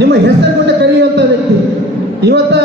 ನಿಮ್ಮ ಹೆಸರುಗೊಂಡ ಕರೆಯುವಂಥ ವ್ಯಕ್ತಿ. ಇವತ್ತು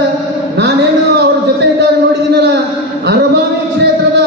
ನಾನೇನು ಅವ್ರ ಜೊತೆ ಇದ್ದಾಗ ನೋಡಿದ್ದೀನಲ್ಲ, ಅರಬಾವಿ ಕ್ಷೇತ್ರದ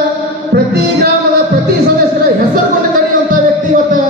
ಪ್ರತಿ ಗ್ರಾಮದ ಪ್ರತಿ ಸದಸ್ಯರ ಹೆಸರುಗೊಂಡು ಕರೆಯುವಂಥ ವ್ಯಕ್ತಿ ಇವತ್ತು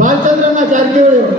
ಬಾಲಚಂದ್ರಣ್ಣ ಜಾರಕಿಹೊಳಿ ಅವರು.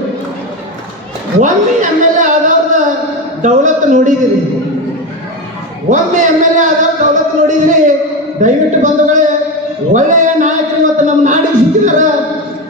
ಒಮ್ಮೆ MLA ಆದವ್ರದ ದೌಲತ್ ನೋಡಿದಿರಿ, ಒಮ್ಮೆ MLA ಆದವ್ರ ದೌಲತ್ ನೋಡಿದಿರಿ. ದಯವಿಟ್ಟು ಬಂಧುಗಳೇ, ಒಳ್ಳೆಯ ನಾಯಕರು ಇವತ್ತು ನಮ್ಮ ನಾಡಿಗೆ ಸಿಕ್ಕಿದಾರ.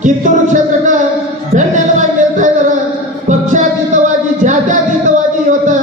ಕಿತ್ತೂರು ಕ್ಷೇತ್ರಕ್ಕೆ ಬೆನ್ನೆಲುಬಾಗಿ ನಿಲ್ತಾ ಇದ್ದಾರೆ. ಪಕ್ಷಾತೀತವಾಗಿ ಜಾತ್ಯತೀತವಾಗಿ ಇವತ್ತು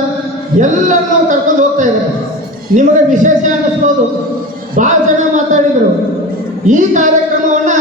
ಎಲ್ಲರನ್ನೂ ಕರ್ಕೊಂಡು ಹೋಗ್ತಾ ಇದ್ದಾರೆ. ನಿಮಗೆ ವಿಶೇಷ ಅನ್ನಿಸ್ಬೋದು, ಭಾಳ ಜನ ಮಾತಾಡಿದರು. ಈ ಕಾರ್ಯಕ್ರಮವನ್ನು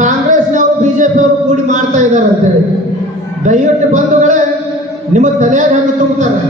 ಕಾಂಗ್ರೆಸ್ನವರು BJP ಅವರು ಕೂಡಿ ಮಾಡ್ತಾ ಇದ್ದಾರೆ ಅಂತೇಳಿ. ದಯವಿಟ್ಟು ಬಂಧುಗಳೇ, ನಿಮಗೆ ತಲೆಯಾಗ ಹಂಗೆ ತುಂಬುತ್ತಾರೆ.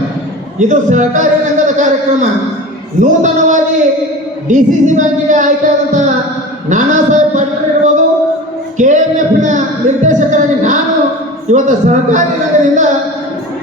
ಇದು ಸಹಕಾರಿ ರಂಗದ ಕಾರ್ಯಕ್ರಮ. ನೂತನವಾಗಿ DCC ಬ್ಯಾಂಕಿಗೆ ಆಯ್ಕೆಯಾದಂಥ ನಾನಾ ಸಾಹೇಬ್ ಪಾಟೀಲ್ ಇರ್ಬೋದು, KMFನ ನಿರ್ದೇಶಕರಾಗಿ ನಾನು ಇವತ್ತು ಸಹಕಾರಿ ರಂಗದಿಂದ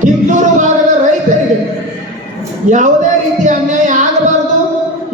ಕಿತ್ತೂರು ಭಾಗದ ರೈತರಿಗೆ ಯಾವುದೇ ರೀತಿಯ ಅನ್ಯಾಯ ಆಗಬಾರದು.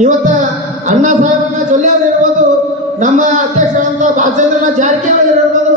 ಇವತ್ತು ಅಣ್ಣ ಸಾಹೇಬನ ಜೊಲ್ಲೆಯವರು ಇರ್ಬೋದು, ನಮ್ಮ ಅಧ್ಯಕ್ಷರಾದಂಥ ಬಾಲಚಂದ್ರಣ್ಣ ಜಾರಕಿಹೊಳಿ ಇರ್ಬೋದು,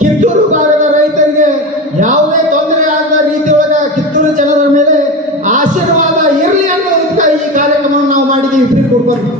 ಕಿತ್ತೂರು ಭಾಗದ ರೈತರಿಗೆ ಯಾವುದೇ ತೊಂದರೆ ಆಗದ ರೀತಿಯೊಳಗೆ ಕಿತ್ತೂರು ಜನರ ಮೇಲೆ ಆಶೀರ್ವಾದ ಇರಲಿ ಅನ್ನೋದಕ್ಕೆ ಈ ಕಾರ್ಯಕ್ರಮವನ್ನು ನಾವು ಮಾಡಿದ್ದೀವಿ. ಇಬ್ಬರು ಕೊಡ್ಕೊಂಡು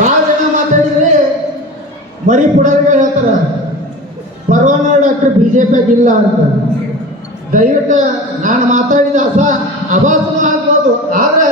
ಭಾಳ ಜನ ಮಾತಾಡಿದ್ರೆ ಮರಿ ಪುಡಾರಿಗಳು ಹೇಳ್ತಾರೆ ಪರವಾನ ಡಾಕ್ಟರ್ BJP ಇಲ್ಲ ಅಂತ. ದಯವಿಟ್ಟು ನಾನು ಮಾತಾಡಿದ ಅಭಾಸನ ಆಗ್ಬೋದು, ಆದರೆ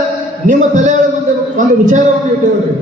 ನಿಮ್ಮ ತಲೆಯೊಳಗೆ ಒಂದು ವಿಚಾರವನ್ನು ಇಟ್ಟಿವ್ರಿ.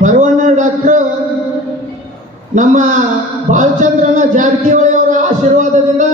ಪರವಾನ ಡಾಕ್ಟರ್ ನಮ್ಮ ಬಾಲಚಂದ್ರಣ್ಣ ಜಾರಕಿಹೊಳಿ ಅವರ ಆಶೀರ್ವಾದದಿಂದ,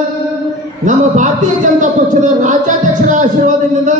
ನಮ್ಮ ಭಾರತೀಯ ಜನತಾ ಪಕ್ಷದ ರಾಜ್ಯಾಧ್ಯಕ್ಷರ ಆಶೀರ್ವಾದದಿಂದ,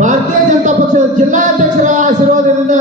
ಭಾರತೀಯ ಜನತಾ ಪಕ್ಷದ ಜಿಲ್ಲಾಧ್ಯಕ್ಷರ ಆಶೀರ್ವಾದದಿಂದ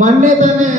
ಮೊನ್ನೆ ತಾನೇ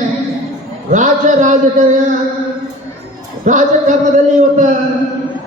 ರಾಜಕಾರಣದಲ್ಲಿ ಇವತ್ತು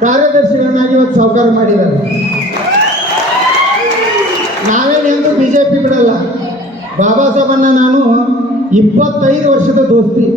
ಕಾರ್ಯದರ್ಶಿಗಳನ್ನಾಗಿ ಇವತ್ತು ಸಾಕಾರ ಮಾಡಿದ್ದಾರೆ. ನಾವೇನೆಂದು BJP ಬಿಡಲ್ಲ. ಬಾಬಾ ಸಾಹೇಬನ್ನ ನಾನು 25 ವರ್ಷದ ದೋಸ್ತಿ.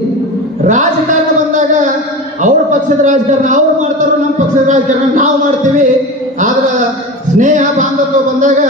ರಾಜಕಾರಣ ಬಂದಾಗ ಅವ್ರ ಪಕ್ಷದ ರಾಜಕಾರಣ ಅವ್ರು ಮಾಡ್ತಾರೋ, ನಮ್ಮ ಪಕ್ಷದ ರಾಜಕಾರಣ ನಾವು ಮಾಡ್ತೀವಿ. ಆದ್ರೆ ಸ್ನೇಹ ಬಾಂಧವ್ಯ ಬಂದಾಗ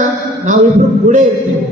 ನಾವು ಇಬ್ರು ಕೂಡೇ ಇರ್ತೀವಿ.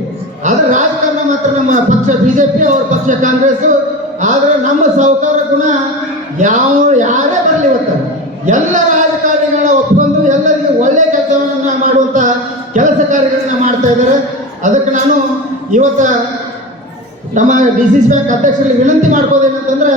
ಆದರೆ ರಾಜಕಾರಣ ಮಾತ್ರ ನಮ್ಮ ಪಕ್ಷ BJP, ಅವ್ರ ಪಕ್ಷ ಕಾಂಗ್ರೆಸ್. ಆದರೆ ನಮ್ಮ ಸಹಕಾರ ಗುಣ ಯಾರೇ ಬರಲಿ ಇವತ್ತು ಎಲ್ಲ ರಾಜಕಾರಣಿಗಳನ್ನ ಒಪ್ಕೊಂಡು ಎಲ್ಲರಿಗೂ ಒಳ್ಳೆ ಕೆಲಸವನ್ನು ಮಾಡುವಂಥ ಕೆಲಸ ಕಾರ್ಯಗಳನ್ನ ಮಾಡ್ತಾ ಇದ್ದಾರೆ. ಅದಕ್ಕೆ ನಾನು ಇವತ್ತು ನಮ್ಮ DCC ಬ್ಯಾಂಕ್ ಅಧ್ಯಕ್ಷರಲ್ಲಿ ವಿನಂತಿ ಮಾಡ್ಬೋದೇನಂತಂದ್ರೆ,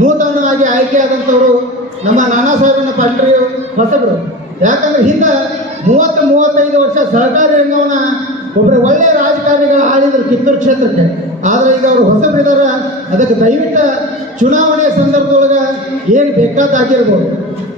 ನೂತನವಾಗಿ ಆಯ್ಕೆಯಾದಂಥವರು ನಮ್ಮ ನಾನಾ ಸಾಹೇಬನ ಪಾಟೀಲ್ ಹೊಸಬರು. ಯಾಕಂದ್ರೆ ಹಿಂದೆ 30-35 ವರ್ಷ ಸಹಕಾರಿ ರಂಗವನ್ನು ಒಬ್ಬರು ಒಳ್ಳೆಯ ರಾಜಕಾರಣಿಗಳು ಆಳಿದ್ರು ಕಿತ್ತೂರು ಕ್ಷೇತ್ರಕ್ಕೆ. ಆದರೆ ಈಗ ಅವರು ಹೊಸಬರಿದ್ದಾರೆ. ಅದಕ್ಕೆ ದಯವಿಟ್ಟು ಚುನಾವಣೆ ಸಂದರ್ಭದೊಳಗೆ ಏನು ಬೇಕಾದಾಗಿರ್ಬೋದು,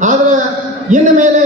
ಆದರೆ ಇನ್ನು ಮೇಲೆ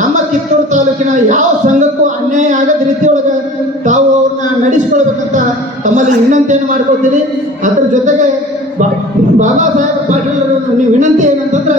ನಮ್ಮ ಕಿತ್ತೂರು ತಾಲೂಕಿನ ಯಾವ ಸಂಘಕ್ಕೂ ಅನ್ಯಾಯ ಆಗದ ರೀತಿಯೊಳಗೆ ತಾವು ಅವ್ರನ್ನ ನಡೆಸ್ಕೊಳ್ಬೇಕಂತ ತಮ್ಮಲ್ಲಿ ವಿನಂತಿಯನ್ನು ಮಾಡ್ಕೊಳ್ತೀನಿ. ಅದ್ರ ಜೊತೆಗೆ ಬಾಬಾ ಸಾಹೇಬ್ ಪಾಟೀಲ್ ನೀವು ವಿನಂತಿ ಏನಂತಂದ್ರೆ,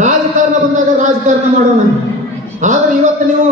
ರಾಜಕಾರಣ ಬಂದಾಗ ರಾಜಕಾರಣ ಮಾಡೋಣ. ಆದರೆ ಇವತ್ತು ನೀವು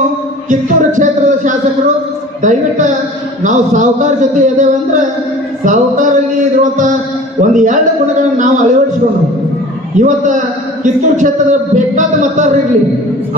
ಕಿತ್ತೂರು ಕ್ಷೇತ್ರದ ಶಾಸಕರು ದಯವಿಟ್ಟು ನಾವು ಸಾಹುಕಾರ ಜೊತೆ ಇದ್ದೇವೆ ಅಂದ್ರೆ, ಸಾಹುಕಾರಲ್ಲಿ ಇರುವಂಥ 1-2 ಗುಣಗಳನ್ನು ನಾವು ಅಳವಡಿಸ್ಕೊಂಡು ಇವತ್ತು ಕಿತ್ತೂರು ಕ್ಷೇತ್ರದ ಬೇಕಾದ ಮತದಾರರಿರಲಿ,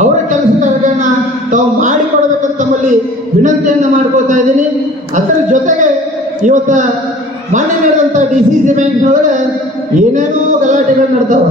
ಅವರ ಕೆಲಸ ಕಾರ್ಯಗಳನ್ನ ತಾವು ಮಾಡಿಕೊಡ್ಬೇಕಂತ ತಮ್ಮಲ್ಲಿ ವಿನಂತಿಯನ್ನು ಮಾಡ್ಕೊಳ್ತಾ ಇದ್ದೀನಿ. ಅದರ ಜೊತೆಗೆ ಇವತ್ತು ಮೊನ್ನೆ ನಡೆದಂಥ DCC ಬ್ಯಾಂಕ್ನೊಳಗೆ ಏನೇನೋ ಗಲಾಟೆಗಳು ನಡೆದವ.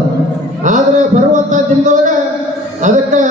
ಆದರೆ ಬರುವಂಥ ದಿನದೊಳಗೆ ಅದಕ್ಕೆ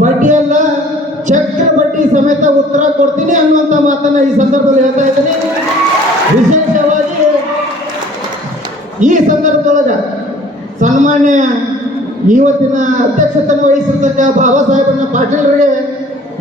ಬಡ್ಡಿಯಲ್ಲ, ಚಕ್ರ ಬಡ್ಡಿ ಸಮೇತ ಉತ್ತರ ಕೊಡ್ತೀನಿ ಅನ್ನುವಂಥ ಮಾತನ್ನು ಈ ಸಂದರ್ಭದಲ್ಲಿ ಹೇಳ್ತಾ ಇದ್ದೀನಿ. ವಿಶೇಷವಾಗಿ ಈ ಸಂದರ್ಭದೊಳಗೆ ಸನ್ಮಾನ್ಯ ಇವತ್ತಿನ ಅಧ್ಯಕ್ಷತೆಯನ್ನು ವಹಿಸಿರ್ತಕ್ಕ ಬಾಬಾ ಸಾಹೇಬನ ಪಾಟೀಲರಿಗೆ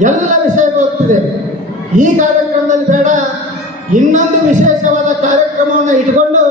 ಎಲ್ಲ ವಿಷಯ ಗೊತ್ತಿದೆ. ಈ ಕಾರ್ಯಕ್ರಮದಲ್ಲಿ ಬೇಡ, ಇನ್ನೊಂದು ವಿಶೇಷವಾದ ಕಾರ್ಯಕ್ರಮವನ್ನು ಇಟ್ಕೊಂಡು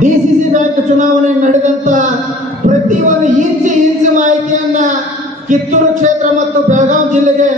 DCC ಬ್ಯಾಂಕ್ ಚುನಾವಣೆ ನಡೆದಂಥ ಪ್ರತಿಯೊಂದು ಇಂಚು ಮಾಹಿತಿಯನ್ನು ಕಿತ್ತೂರು ಕ್ಷೇತ್ರ ಮತ್ತು ಬೆಳಗಾವಿ ಜಿಲ್ಲೆಗೆ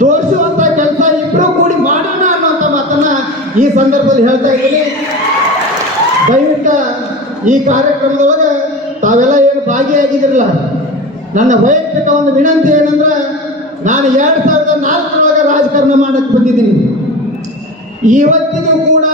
ತೋರಿಸುವಂಥ ಕೆಲಸ ಇಬ್ಬರು ಕೂಡಿ ಮಾಡೋಣ ಅನ್ನುವಂಥ ಮಾತನ್ನು ಈ ಸಂದರ್ಭದಲ್ಲಿ ಹೇಳ್ತಾ ಇದ್ದೀನಿ. ದಯವಿಟ್ಟು ಈ ಕಾರ್ಯಕ್ರಮದೊಳಗೆ ತಾವೆಲ್ಲ ಏನು ಭಾಗಿಯಾಗಿದ್ದಿರಲ್ಲ, ನನ್ನ ವೈಯಕ್ತಿಕ ಒಂದು ವಿನಂತಿ ಏನಂದ್ರೆ, ನಾನು 2004 ರಾಜಕಾರಣ ಮಾಡಕ್ಕೆ ಬಂದಿದ್ದೀನಿ. ಇವತ್ತಿಗೂ ಕೂಡ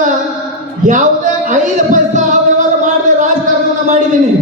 ಯಾವುದೇ 5 ಪೈಸಾ ಅವ್ಯವಹಾರ ಮಾಡದೆ ರಾಜಕಾರಣವನ್ನು ಮಾಡಿದ್ದೀನಿ.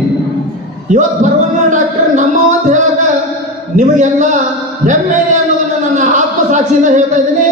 ಇವತ್ತು ಪರವಾನ ಡಾಕ್ಟರ್ ನಮ್ಮ ಅಂತ ಹೇಳಕ ನಿಮಗೆಲ್ಲ ಹೆಮ್ಮೆ ಅನ್ನೋದನ್ನು ನನ್ನ ಆತ್ಮಸಾಕ್ಷಿಯಿಂದ ಹೇಳ್ತಾ ಇದ್ದೀನಿ.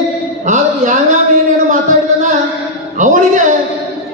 ಆದರೆ ಯಾವ್ಯಾವ ಏನೇನು ಮಾತಾಡಿದಾನ ಅವನಿಗೆ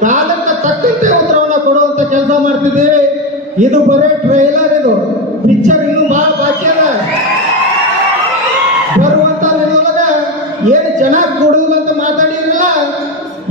ಕಾಲಕ್ಕೆ ತಕ್ಕಂತೆ ಉತ್ತರವನ್ನು ಕೊಡುವಂಥ ಕೆಲಸ ಮಾಡ್ತಿದ್ದೇವೆ. ಇದು ಬರೀ ಟ್ರೈಲರ್, ಇದು ಪಿಕ್ಚರ್ ಇನ್ನೂ ಭಾಳ ಬಾಕಿ ಅದ.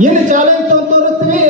ಇನ್ನು ಚಾಲೆಂಜ್ ತೋರಿಸ್ತೀವಿ.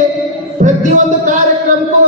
ಪ್ರತಿಯೊಂದು ಕಾರ್ಯಕ್ರಮಕ್ಕೂ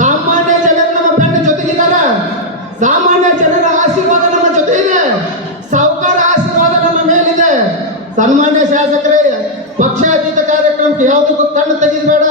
ಸಾಮಾನ್ಯ ಜನರು ನಮ್ಮ ಬೆನ್ನ ಜೊತೆಗಿದ್ದಾರೆ. ಸಾಮಾನ್ಯ ಜನರ ಆಶೀರ್ವಾದ ನಮ್ಮ ಜೊತೆ ಇದೆ. ಸಾಹುಕಾರ ಆಶೀರ್ವಾದ ನಮ್ಮ ಮೇಲಿದೆ. ಸನ್ಮಾನ್ಯ ಶಾಸಕರೇ, ಪಕ್ಷಾತೀತ ಕಾರ್ಯಕ್ರಮಕ್ಕೆ ಯಾವುದಕ್ಕೂ ಕಣ್ಣು ತೆಗೆಯಬೇಡ.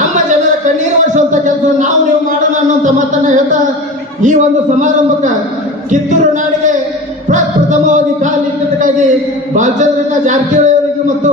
ನಮ್ಮ ಜನರ ಕಣ್ಣೀರು ವರ್ಷವಂತ ಕೆಲಸ ನಾವು ನೀವು ಮಾಡೋಣ ಅನ್ನುವಂಥ ಮಾತನ್ನ ಹೇಳ್ತಾ ಈ ಒಂದು ಸಮಾರಂಭಕ್ಕೆ ಕಿತ್ತೂರು ನಾಡಿಗೆ ಪ್ರಪ್ರಥಮವಾಗಿ ಕಾಲಿಟ್ಟದಕ್ಕಾಗಿ ಬಾಲಚಂದ್ರಣ್ಣ ಜಾರಕಿಹೊಳಿ ಅವರಿಗೂ ಮತ್ತು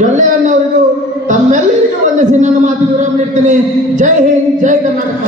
ಜೊಲ್ಲೆ ಅಣ್ಣವರಿಗೂ ತಮ್ಮೆಲ್ಲರಿಗೂ ವಂದಿಸಿ ನನ್ನ ಮಾತಿಗೆ ವಿರಾಮ ನೀಡ್ತೀನಿ. ಜೈ ಹಿಂದ್, ಜೈ ಕರ್ನಾಟಕ.